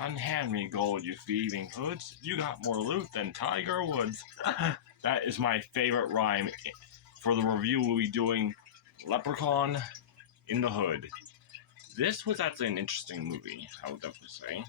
Unhand me gold, you thieving hoods. You got more loot than Tiger Woods. That is my favorite rhyme. For the review, we'll be doing Leprechaun in the Hood. This was actually an interesting movie, I would definitely say.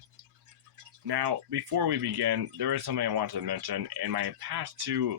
Now, before we begin, there is something I want to mention. In my past two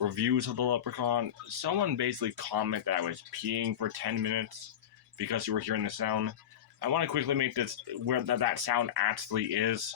reviews of the Leprechaun, someone basically commented that I was peeing for 10 minutes because you were hearing the sound. I want to quickly make this where that sound actually is.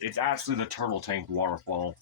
It's actually the turtle tank waterfall.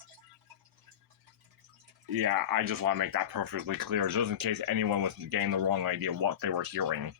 Yeah, I just want to make that perfectly clear, just in case anyone was getting the wrong idea what they were hearing.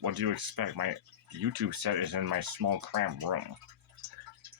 What do you expect? My YouTube set is in my small cramped room.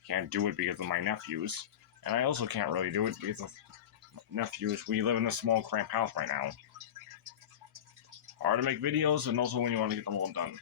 Can't do it because of my nephews. And I also can't really do it because of nephews. We live in a small cramped house right now. Hard to make videos, and also when you want to get them all done.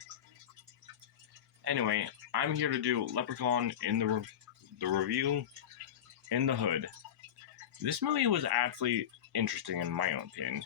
Anyway, I'm here to do Leprechaun in the review in the Hood. This movie was actually interesting in my own opinion.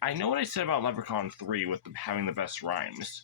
I know what I said about Leprechaun 3 with having the best rhymes,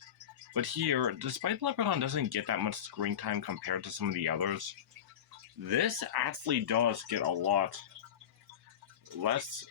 but here, despite Leprechaun doesn't get that much screen time compared to some of the others, this actually does get a lot less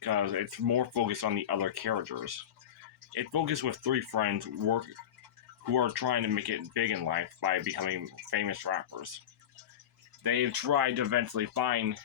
because it's more focused on the other characters. It focuses with three friends who are trying to make it big in life by becoming famous rappers. They've tried to eventually find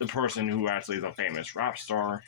the person who actually is a famous rap star,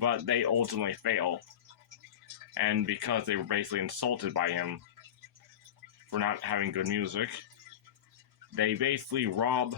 but they ultimately fail. And because they were basically insulted by him for not having good music, they basically rob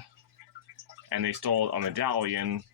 and they stole a medallion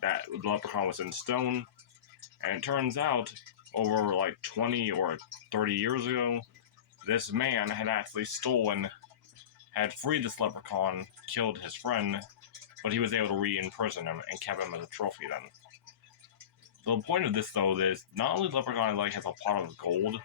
that the Leprechaun was in stone. And it turns out, over like 20 or 30 years ago, this man had actually had freed this leprechaun, killed his friend, but he was able to re-imprison him and kept him as a trophy then. The point of this, though, is not only Leprechaun has a pot of gold,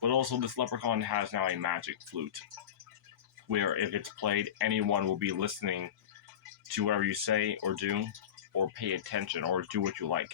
but also this leprechaun has now a magic flute, where if it's played, anyone will be listening to whatever you say or do, or pay attention, or do what you like,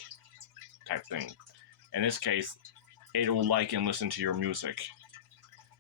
type thing. In this case, it will like and listen to your music.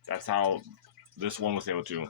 That's how this one was able to.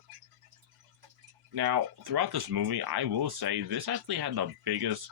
Now, throughout this movie, I will say this actually had the biggest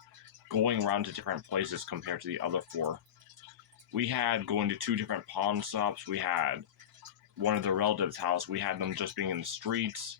going around to different places compared to the other four. We had going to two different pawn shops. We had one of their relatives' house. We had them just being in the streets,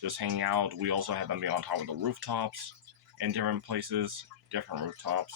just hanging out. We also had them being on top of the rooftops in different places, different rooftops.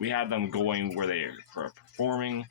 We had them going where they were performing,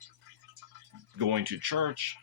going to church,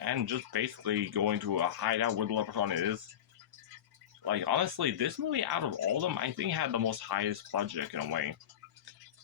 and just basically going to a hideout where the leprechaun is. Honestly, this movie, out of all of them, I think had the most highest budget in a way.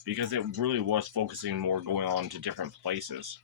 Because it really was focusing more going on to different places.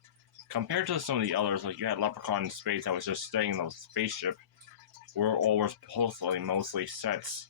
Compared to some of the others, like you had Leprechaun in Space that was just staying in the spaceship, where all were supposedly mostly sets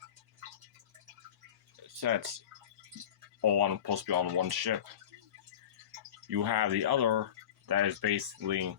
all supposed to be on one ship. You have the other that is basically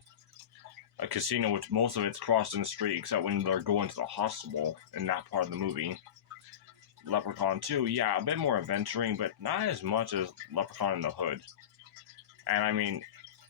a casino, which most of it's crossed in the street, except when they're going to the hospital in that part of the movie. Leprechaun 2, yeah, a bit more adventuring, but not as much as Leprechaun in the Hood. And I mean,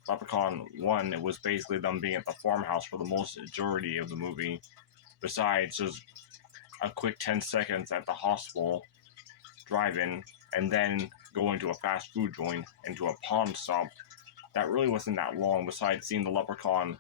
Leprechaun 1, it was basically them being at the farmhouse for the most majority of the movie, besides just a quick 10 seconds at the hospital, drive-in, and then going to a fast food joint and to a pawn shop. That really wasn't that long, besides seeing the leprechaun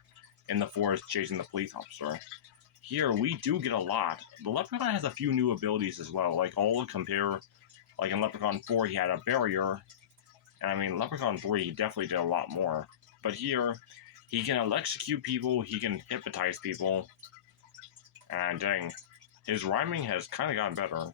in the forest chasing the police officer. Here, we do get a lot. The leprechaun has a few new abilities as well, all compare, in Leprechaun 4, he had a barrier, and I mean, Leprechaun 3, he definitely did a lot more. But here, he can electrocute people, he can hypnotize people, and dang, his rhyming has kind of gotten better.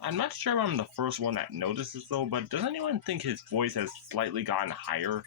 I'm not sure if I'm the first one that notices though, but does anyone think his voice has slightly gotten higher?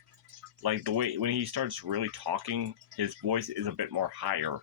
The way, when he starts really talking, his voice is a bit more higher.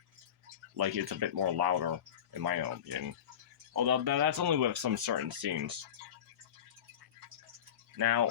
It's a bit more louder, in my own opinion. Although, that's only with some certain scenes. Now,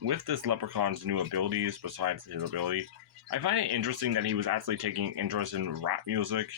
with this leprechaun's new abilities, besides his ability, I find it interesting that he was actually taking interest in rap music,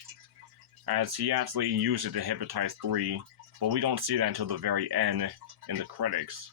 as he actually used it to hypnotize 3, but we don't see that until the very end in the credits.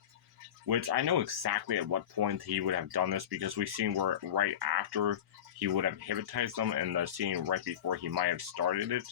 Which I know exactly at what point he would have done this, because we've seen where right after he would have hypnotized them in the scene right before he might have started it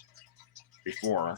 before.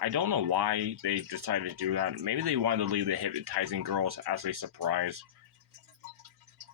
I don't know why they decided to do that. Maybe they wanted to leave the hypnotizing girls as a surprise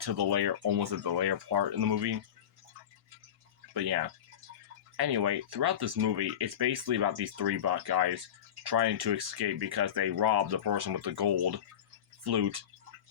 to the later, almost at the later part in the movie. But yeah. Anyway, throughout this movie, it's basically about these three buck guys trying to escape because they robbed the person with the gold flute,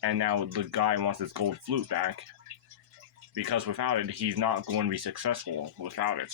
and now the guy wants his gold flute back, because without it, he's not going to be successful without it.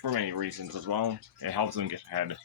For many reasons as well. It helps them get ahead.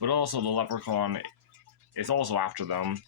But also the leprechaun is also after them.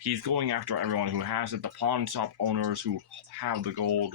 He's going after everyone who has it, the pawn shop owners who have the gold.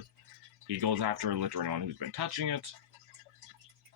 He goes after literally anyone who's been touching it.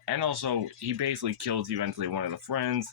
And also, he basically kills eventually one of the friends.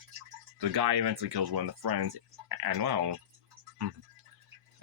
The guy eventually kills one of the friends. And well,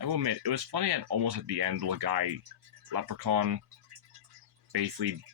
I will admit, it was funny at almost at the end, the guy, leprechaun, basically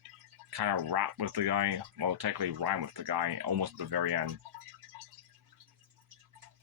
kind of rap with the guy, well, technically rhyme with the guy, almost at the very end.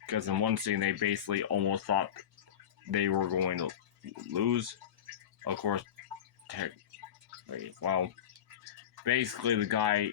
Because in one scene, they basically almost thought they were going to lose. Of course, well, basically the guy,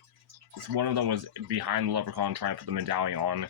one of them was behind the leprechaun trying to put the medallion on,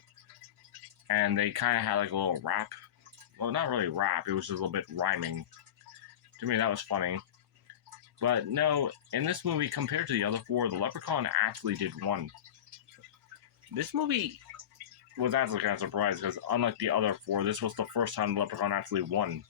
and they kind of had like a little rap. Well, not really rap, it was just a little bit rhyming. To me, that was funny. But no, in this movie, compared to the other four, the leprechaun actually did won. This movie was actually kind of surprised, because unlike the other four, this was the first time the leprechaun actually won.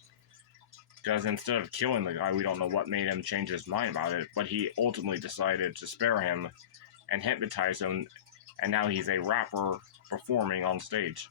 Because instead of killing the guy, we don't know what made him change his mind about it, but he ultimately decided to spare him and hypnotize him, and now he's a rapper performing on stage.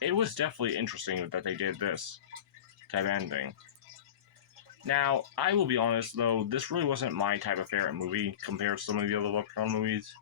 It was definitely interesting that they did this type of ending. Now, I will be honest though, this really wasn't my type of favorite movie compared to some of the other Leprechaun movies.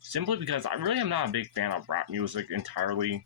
Simply because I really am not a big fan of rap music entirely.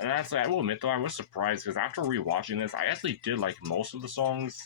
And actually, I will admit though, I was surprised because after rewatching this, I actually did like most of the songs.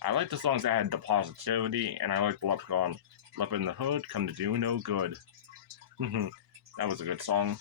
I liked the songs that had the positivity, and I liked the Leprechaun, "Lep in the Hood, Come to Do No Good." That was a good song.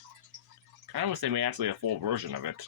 Kind of wish they made actually a full version of it.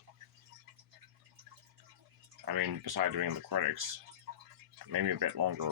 I mean, besides doing the credits. Maybe a bit longer.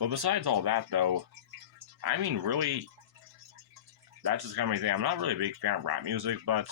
But besides all that, though, I mean, really, that's just kind of my thing. I'm not really a big fan of rap music, but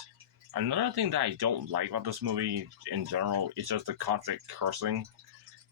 another thing that I don't like about this movie in general is just the constant cursing.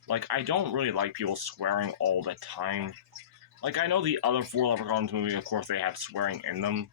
Like, I don't really like people swearing all the time. Like, I know the other four Leprechauns movies, of course, they have swearing in them.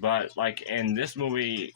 But, like, in this movie,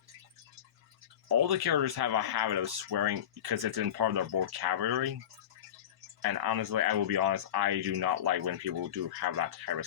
all the characters have a habit of swearing because it's in part of their vocabulary. And honestly, I will be honest, I do not like when people do have that type of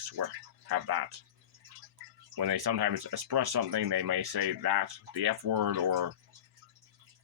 When they sometimes express something, they may say that, the F word, or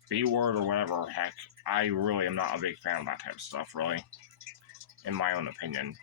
B word, or whatever, heck. I really am not a big fan of that type of stuff, really. In my own opinion.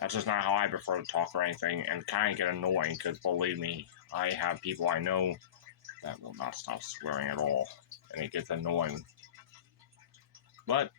That's just not how I prefer to talk or anything, and kind of get annoying, because believe me, I have people I know that will not stop swearing at all, and it gets annoying. But,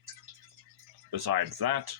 besides that,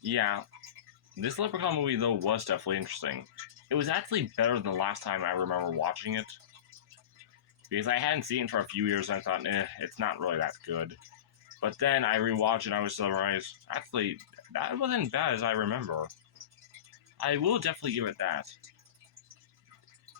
yeah, this Leprechaun movie, though, was definitely interesting. It was actually better than the last time I remember watching it, because I hadn't seen it for a few years, and I thought, it's not really that good. But then I rewatched it, and I was surprised, actually, that wasn't bad as I remember. I will definitely give it that.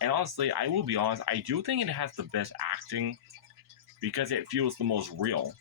And honestly, I will be honest, I do think it has the best acting because it feels the most real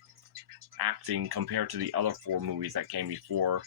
acting compared to the other four movies that came before,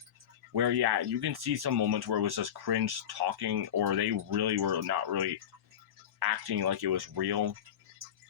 where, yeah, you can see some moments where it was just cringe talking, or they really were not really acting like it was real.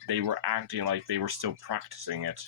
They were acting like they were still practicing it.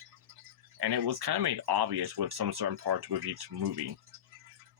And it was kind of made obvious with some certain parts with each movie.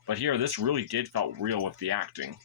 But here, this really did felt real with the acting.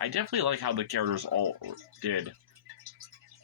I definitely like how the characters all did.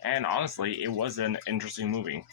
And honestly, it was an interesting movie.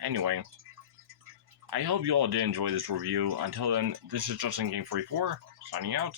Anyway, I hope you all did enjoy this review. Until then, this is Justin Game 44 signing out.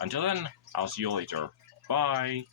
Until then, I'll see you later. Bye!